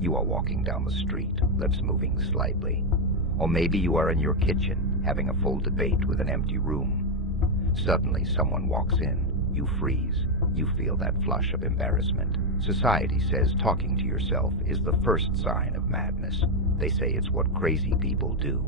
You are walking down the street, lips moving slightly. Or maybe you are in your kitchen, having a full debate with an empty room. Suddenly someone walks in. You freeze. You feel that flush of embarrassment. Society says talking to yourself is the first sign of madness. They say it's what crazy people do.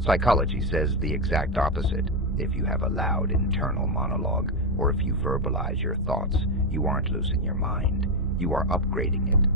Psychology says the exact opposite. If you have a loud internal monologue, or if you verbalize your thoughts, you aren't losing your mind. You are upgrading it.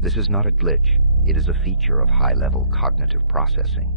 This is not a glitch. It is a feature of high-level cognitive processing.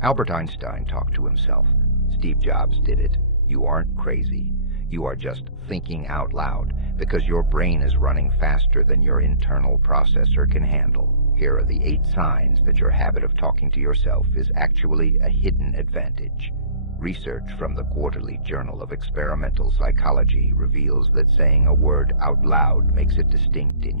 Albert Einstein talked to himself. Steve Jobs did it. You aren't crazy. You are just thinking out loud because your brain is running faster than your internal processor can handle. Here are the 8 signs that your habit of talking to yourself is actually a hidden advantage. Research from the Quarterly Journal of Experimental Psychology reveals that saying a word out loud makes it distinct in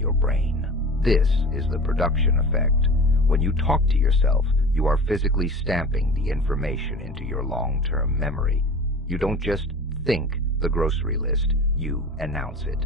your brain. This is the production effect. When you talk to yourself, you are physically stamping the information into your long-term memory. You don't just think the grocery list, you announce it.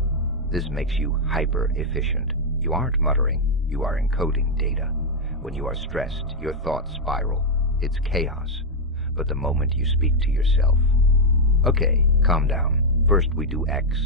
This makes you hyper-efficient. You aren't muttering, you are encoding data. When you are stressed, your thoughts spiral. It's chaos. But the moment you speak to yourself, okay, calm down. First we do X,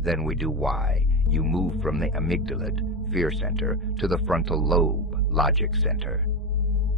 then we do Y. You move from the amygdala, fear center, to the frontal lobe, logic center.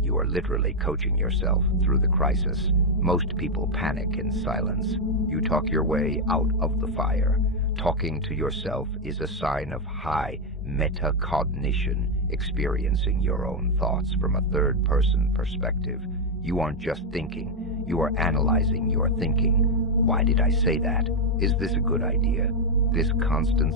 You are literally coaching yourself through the crisis. Most people panic in silence. You talk your way out of the fire. Talking to yourself is a sign of high metacognition, experiencing your own thoughts from a third-person perspective. You aren't just thinking, you are analyzing your thinking. Why did I say that? Is this a good idea? This constant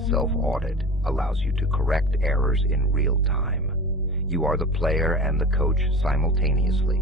self-audit allows you to correct errors in real time. You are the player and the coach simultaneously.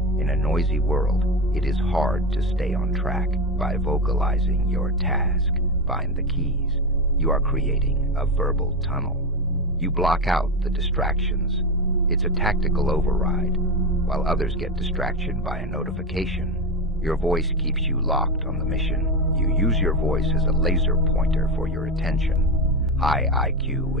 In a noisy world, it is hard to stay on track. By vocalizing your task, find the keys. You are creating a verbal tunnel. You block out the distractions. It's a tactical override. While others get distraction by a notification, your voice keeps you locked on the mission. You use your voice as a laser pointer for your attention. High IQ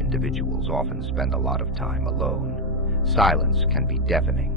individuals often spend a lot of time alone. Silence can be deafening.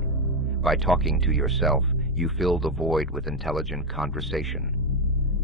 By talking to yourself, you fill the void with intelligent conversation.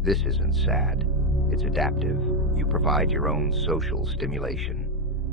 This isn't sad. It's adaptive. You provide your own social stimulation.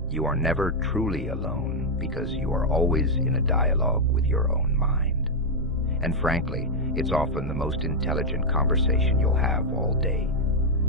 You are never truly alone because you are always in a dialogue with your own mind. And frankly, it's often the most intelligent conversation you'll have all day.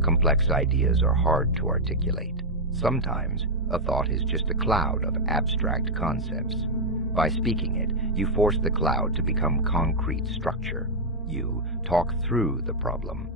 Complex ideas are hard to articulate. Sometimes, a thought is just a cloud of abstract concepts. By speaking it, you force the cloud to become concrete structure. You talk through the problem.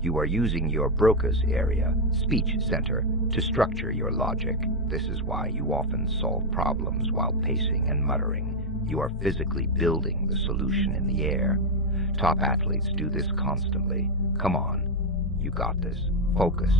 You are using your Broca's area, speech center, to structure your logic. This is why you often solve problems while pacing and muttering. You are physically building the solution in the air. Top athletes do this constantly. Come on, you got this. Focus.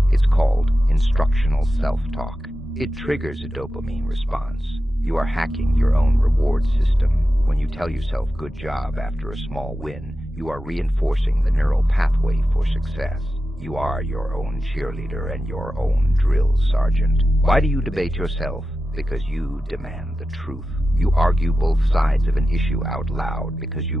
It's called instructional self-talk. It triggers a dopamine response. You are hacking your own reward system. When you tell yourself good job after a small win, you are reinforcing the neural pathway for success. You are your own cheerleader and your own drill sergeant. Why do you debate yourself? Because you demand the truth. You argue both sides of an issue out loud because you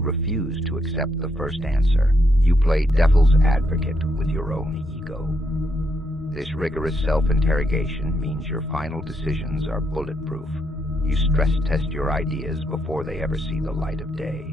refuse to accept the first answer. You play devil's advocate with your own ego. This rigorous self-interrogation means your final decisions are bulletproof. You stress test your ideas before they ever see the light of day.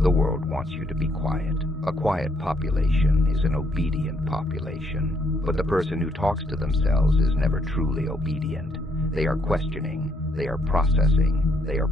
The world wants you to be quiet. A quiet population is an obedient population, but the person who talks to themselves is never truly obedient. They are questioning, they are processing, they are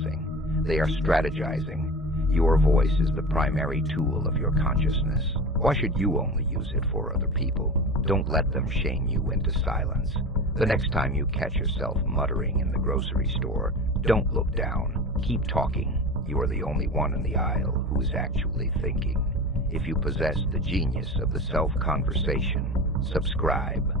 strategizing. Your voice is the primary tool of your consciousness. Why should you only use it for other people? Don't let them shame you into silence. The next time you catch yourself muttering in the grocery store, don't look down. Keep talking. You are the only one in the aisle who is actually thinking. If you possess the genius of the self-conversation, subscribe.